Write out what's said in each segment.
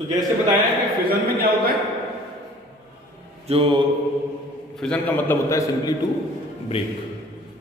तो जैसे बताया कि फिजन में क्या होता है, जो फिजन का मतलब होता है सिंपली टू ब्रेक।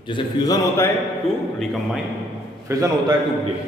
जैसे फ्यूजन होता है टू रिकम्बाइन, फिजन होता है टू ब्रेक।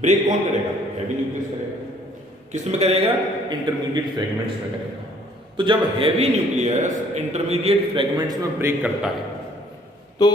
ब्रेक कौन करेगा? हैवी न्यूक्लियस करेगा। किस में करेगा? इंटरमीडिएट फ्रेगमेंट्स में करेगा। तो जब हैवी न्यूक्लियस इंटरमीडिएट फ्रेगमेंट्स में ब्रेक करता है, तो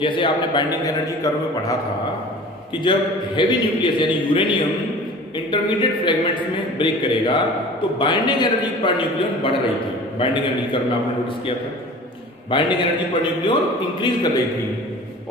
जैसे आपने बाइंडिंग एनर्जी कर्व में पढ़ा था कि जब हैवी न्यूक्लियस यानी यूरेनियम इंटरमीडिएट फ्रेगमेंट्स में ब्रेक करेगा तो बाइंडिंग एनर्जी पर न्यूक्लियन बढ़ रही थी। बाइंडिंग एनर्जी कर्व में आपने नोटिस किया था, binding energy per nucleon increase कर रही थी,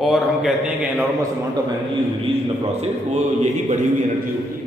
और हम कहते हैं कि enormous amount of energy is release in the process. वो यही बढ़ी हुई एनर्जी होती है,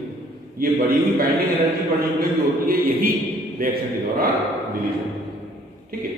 ये बढ़ी हुई बाइंडिंग एनर्जी पर न्यूक्लियन जो होती है यही रिएक्शन के दौरान रिलीज होती है। ठीक है,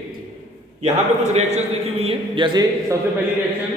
यहां पे कुछ रिएक्शंस लिखी हुई हैं। जैसे सबसे पहली रिएक्शन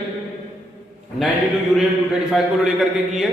92 यूरेनियम 235 को लेकर के की है,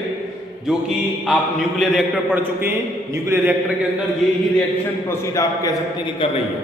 जो कि आप न्यूक्लियर रिएक्टर पढ़ चुके हैं। न्यूक्लियर रिएक्टर के अंदर ये ही रिएक्शन प्रोसीड आप कह सकते हैं कि कर रही है।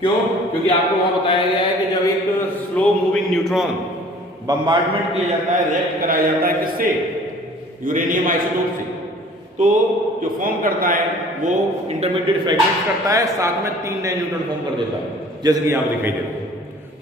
क्यों? क्योंकि आपको वहां बताया गया है कि जब एक स्लो मूविंग न्यूट्रॉन बम्बार्डमेंट किया जाता है, रिएक्ट कराया जाता है किससे? यूरेनियम आइसोटोप से, तो जो फॉर्म करता है वो इंटरमीडिएट फ्रेगमेंट्स करता है, साथ में 3 नए न्यूट्रॉन फॉर्म कर देता है, जैसे कि यहां पर दिखाई दे रहा है।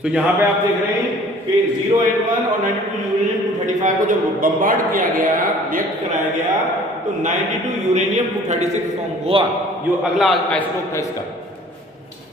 तो यहां पे आप देख रहे हैं कि 0N1 और 92 यूरेनियम 235 को जब बम्बार्ड किया गया, रिएक्ट कराया गया, तो 92 यूरेनियम 236 फॉर्म हुआ, जो अगला आइसोटोप था इसका।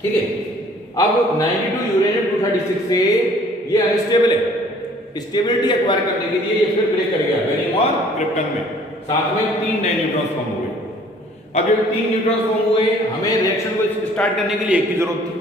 ठीक है, अब 92 यूरेनियम 236 से ये अनस्टेबल है, स्टेबिलिटी एक्वायर करने के लिए ये फिर ब्रेक करेगा बेरियम और क्रिप्टन में, साथ में 3 नए न्यूट्रॉन्स फॉर्म हुए। अब जब 3 न्यूट्रॉन्स फॉर्म हुए, हमें रिएक्शन को स्टार्ट करने के लिए एक की जरूरत थी,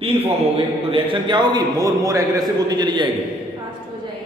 3 फॉर्म हो गए, तो रिएक्शन क्या होगी? मोर एग्रेसिव होती चली जाएगी,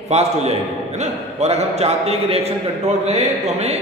फास्ट हो जाएगी, है ना। और अगर हम चाहते हैं कि रिएक्शन कंट्रोल रहे तो हमें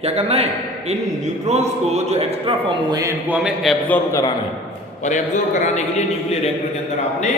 क्या करना है? इन न्यूट्रॉन्स को जो एक्स्ट्रा फॉर्म हुए हैं इनको हमें एब्जॉर्ब कराना है, और एब्जॉर्ब कराने के लिए न्यूक्लियर रिएक्टर के अंदर आपने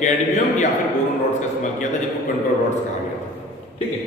कैडमियम या फिर बोरॉन रॉड्स का इस्तेमाल किया था, जिनको कंट्रोल रॉड्स कहा गया था। ठीक है,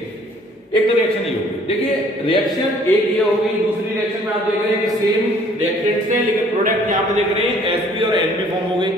एक तो रिएक्शन ये होगी। देखिए रिएक्शन एक ये हो गई। दूसरी रिएक्शन में आप देख रहे हैं कि सेम रिएक्टेंट्स हैं, लेकिन प्रोडक्ट यहां पे देख रहे हैं Sp और Np फॉर्म हो गए,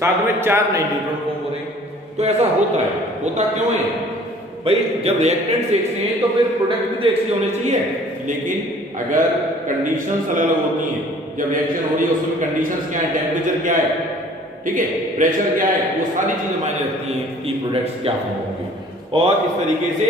साथ में 4 नए न्यूट्रॉन फॉर्म हो रहे हैं। तो ऐसा होता है, होता क्यों है भाई? जब रिएक्टेंट्स एक से हैं तो फिर प्रोडक्ट भी तो एक से होने चाहिए, लेकिन अगर कंडीशंस अलग अलग होती हैं, जब रिएक्शन हो रही है उसमें कंडीशंस क्या है, टेम्परेचर क्या है, ठीक है, प्रेशर क्या है, वो सारी चीजें मायने रखती हैं कि प्रोडक्ट्स क्या फॉर्म होंगे। और इस तरीके से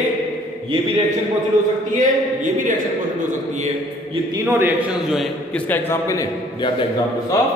ये भी रिएक्शन पॉसिबल हो सकती है, ये भी रिएक्शन पॉसिबल हो सकती है। ये तीनों रिएक्शंस जो हैं किसका एग्जांपल है? They are the examples of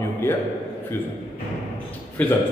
nuclear fusion, fission.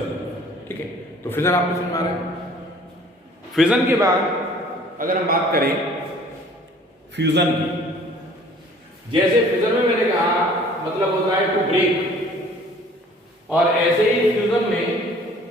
ठीक है, तो फिजन आपको समझ में आ रहा है। फिजन के बाद अगर हम बात करें फ्यूजन की, जैसे फिजन में मैंने कहा मतलब होता है टू ब्रेक, और ऐसे ही फ्यूजन में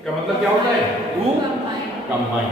का मतलब क्या होता है? To combine.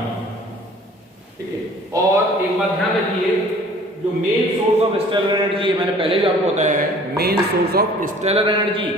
ठीक है, और एक बात ध्यान रखिए, जो main source of stellar energy है, मैंने पहले भी आपको बताया है, main source of stellar energy,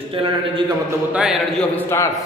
stellar energy का मतलब होता है energy of stars,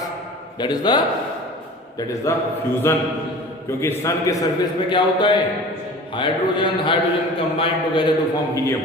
that is the fusion. क्योंकि सन के सरफेस पे क्या होता है? Hydrogen combine together to form helium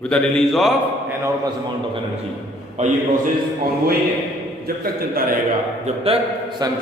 with the release of enormous amount of energy, और ये प्रोसेस ऑनगोइंग है, जब तक चलता रहेगा जब तक सन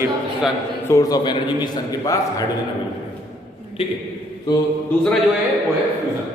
सोर्स ऑफ एनर्जी में सन के पास हाइड्रोजन अवेलेबल है। ठीक है, तो दूसरा जो है वो है fusion.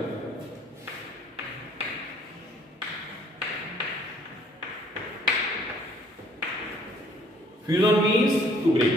Fusion means to break,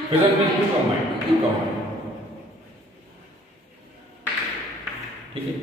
fusion means to combine. ठीक है,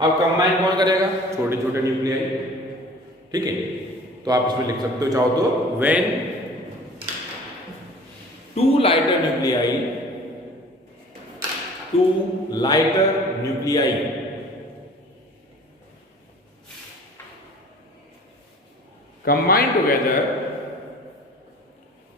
अब कंबाइन कौन करेगा? छोटे छोटे न्यूक्लियाई। ठीक है, तो आप इसमें लिख सकते हो चाहो तो, when 2 lighter nuclei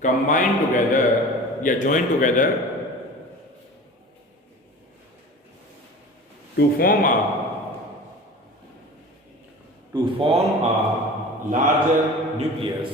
combine together या join together to form a larger nucleus,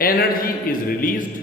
energy is released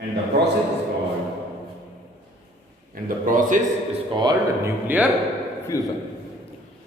and the process process is called nuclear fusion.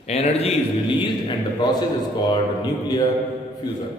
Energy is released and the process is called nuclear fusion.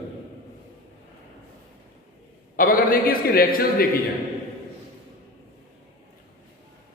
अब अगर देखिए इसकी reactions देखी जाए,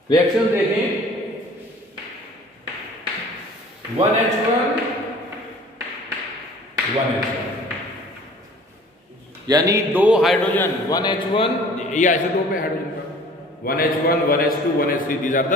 reactions देखें 1H1 1H1 यानी दो hydrogen 1H1, ये आइसोटोप है हाइड्रोजन का, 1H1 1H2 1H3 these are the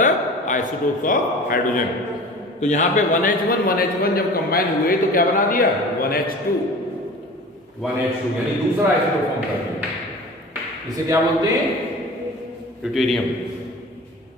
isotopes of hydrogen. तो यहां पे 1H1 जब कंबाइन हुए तो क्या बना दिया 1H2 यानी दूसरा आइसोटोप फॉर्म कर दिया, इसे क्या बोलते हैं ड्यूटेरियम।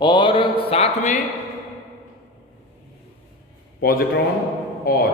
और साथ में पॉजिट्रॉन और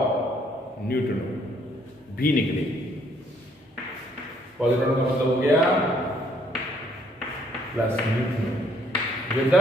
न्यूट्रॉन भी निकले। पॉजिट्रॉन का मतलब हो गया plus neutron with the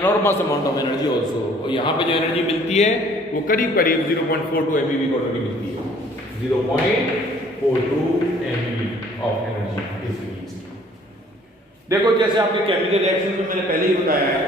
enormous amount of energy also. और यहां पे जो एनर्जी मिलती है वो करीब 0.42 MeV को ऑलरेडी मिलती है, 0.42 MeV of energy is released. देखो जैसे आपके केमिकल रिएक्शन में मैंने पहले ही बताया है,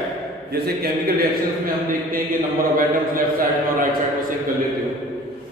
जैसे केमिकल रिएक्शंस में हम देखते हैं कि number of atoms left side और राइट साइड में सेम कर लेते हो,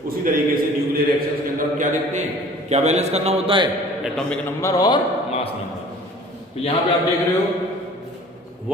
उसी तरीके से न्यूक्लियर रिएक्शंस के अंदर क्या देखते हैं, क्या बैलेंस करना होता है एटॉमिक नंबर और मास नंबर। तो यहाँ पे आप देख रहे हो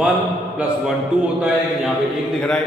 1 + 1 2 होता है, यहाँ पे 1 दिख रहा है,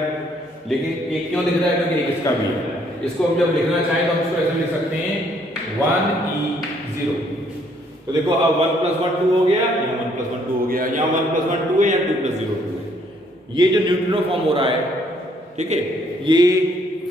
लेकिन 1 क्यों दिख रहा है क्योंकि 1 इसका भी है। इसको हम जब लिखना चाहें तो हम इसको ऐसे लिख सकते हैं 1E0। तो देखो अब 1 + 1 2 हो गया, यहाँ 1 + 1 2 हो गया, यहाँ 1 + 1 2 है, यहाँ 2 + 0 2 है। ये जो न्यूट्रिनो फॉर्म हो रहा है, ठीक है, ये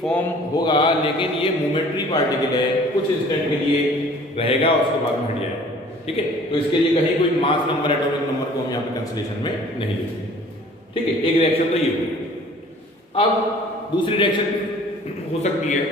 फॉर्म होगा लेकिन ये मोमेंटरी पार्टिकल है, कुछ इंस्टेंट के लिए रहेगा और उसके बाद में हट जाएगा, ठीक है। तो इसके लिए कहीं कोई मास नंबर एटॉमिक नंबर को हम यहाँ पे कंसिडरेशन में नहीं लेते, ठीक है। एक रिएक्शन तो ये हुई। अब दूसरी रिएक्शन हो सकती है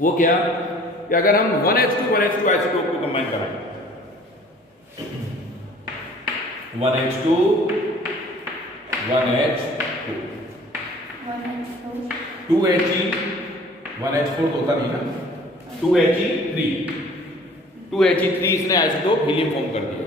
वो क्या कि अगर हम 1H2 आइसोटोप को कंबाइन करें, 1H2 2He 1H4 तो होता नहीं ना, 2He3 इसने आइसोटोप हीलियम फॉर्म कर दिया,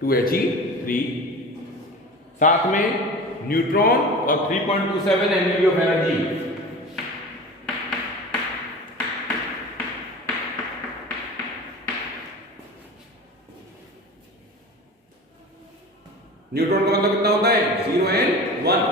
2He3 साथ में न्यूट्रॉन और 3.27 MeV ऑफ एनर्जी। न्यूट्रॉन का मतलब कितना होता है 0 and 1,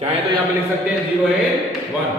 चाहे तो यहां पे लिख सकते हैं 0 and 1।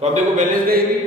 तो अब देखो बैलेंस रहेगी,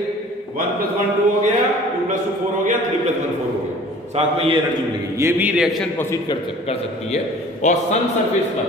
1 + 1 2 हो गया, 2 + 2 4 हो गया, 3 + 1 4 हो गया, साथ में ये एनर्जी मिलेगी। ये भी रिएक्शन प्रोसीड कर सकती है। और सन सरफेस पर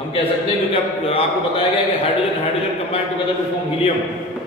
हम कह सकते हैं, क्योंकि आपको बताया गया है कि hydrogen combined together to form helium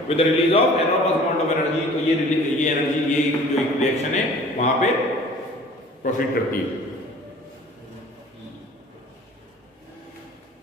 with the release of enormous amount of energy. तो ये एनर्जी, ये जो एक रिएक्शन है वहां पे प्रोसीड करती है।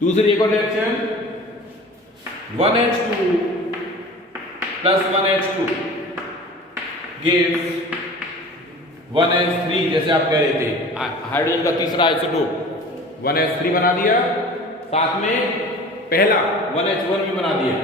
दूसरी एक और reaction 1H2 + 1H2 gives 1H3, जैसे आप कह रहे थे हाइड्रोजन का तीसरा आइसोटोप 1H3 बना दिया, साथ में पहला 1H1 भी बना दिया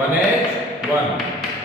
1H1।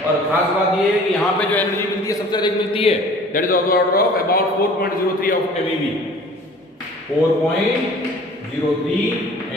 और खास बात यह है कि यहां पे जो एनर्जी मिलती है सबसे अधिक मिलती है, that is of the order of about 4.03 of MeV, 4.03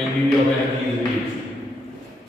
MeV of energy is released,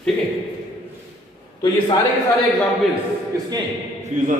ठीक है। तो ये सारे के सारे एग्जांपल्स किसके, फ्यूजन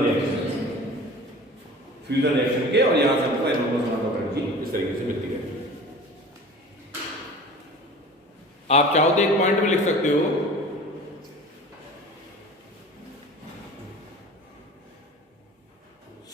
रिएक्शन के, और यहां से हमको एनॉर्मस अमाउंट ऑफ एनर्जी इस तरीके से मिलती है। आप चाहो तो एक पॉइंट भी लिख सकते हो,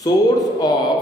source of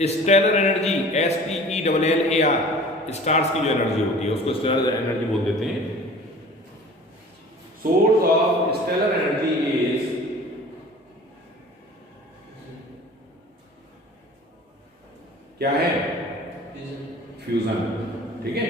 stellar energy, STELLAR, stars की जो एनर्जी होती है उसको स्टेलर एनर्जी बोल देते हैं। Source of stellar energy is क्या है, फ्यूजन, ठीक है।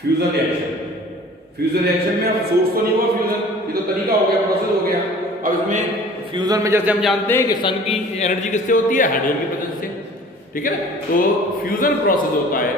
फ्यूजन रिएक्शन में अब सोर्स तो नहीं हुआ फ्यूजन, ये तो तरीका हो गया, प्रोसेस हो गया। अब इसमें फ्यूजन में जैसे हम जानते हैं कि सन की एनर्जी किससे होती है, हाइड्रोजन की प्रेजेंस से, ठीक है ना। तो फ्यूजन प्रोसेस होता है,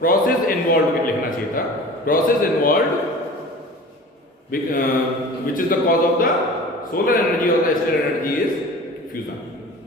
प्रोसेस इन्वॉल्व लिखना चाहिए था, process involve which is the cause of the solar energy और the stellar energy is fusion,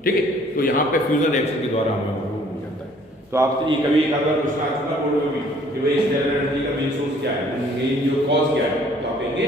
ठीक है। तो यहाँ पे फ्यूजन रिएक्शन के द्वारा हमें वो मिल जाता है। तो आपसे ये कभी एक आधा क्वेश्चन आ चुका बोर्ड में भी कि भाई स्टेलर एनर्जी का मेन सोर्स क्या है, मेन जो कॉज क्या है, तो आप कहेंगे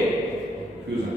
fusion.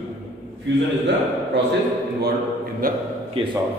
Fusion is the process involve in the case of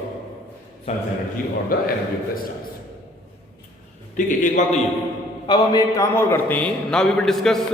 sun's energy और the energy of the stars. ठीक है, एक बात तो ये। अब हम एक काम और करते हैं, नाउ वी विल डिस्कस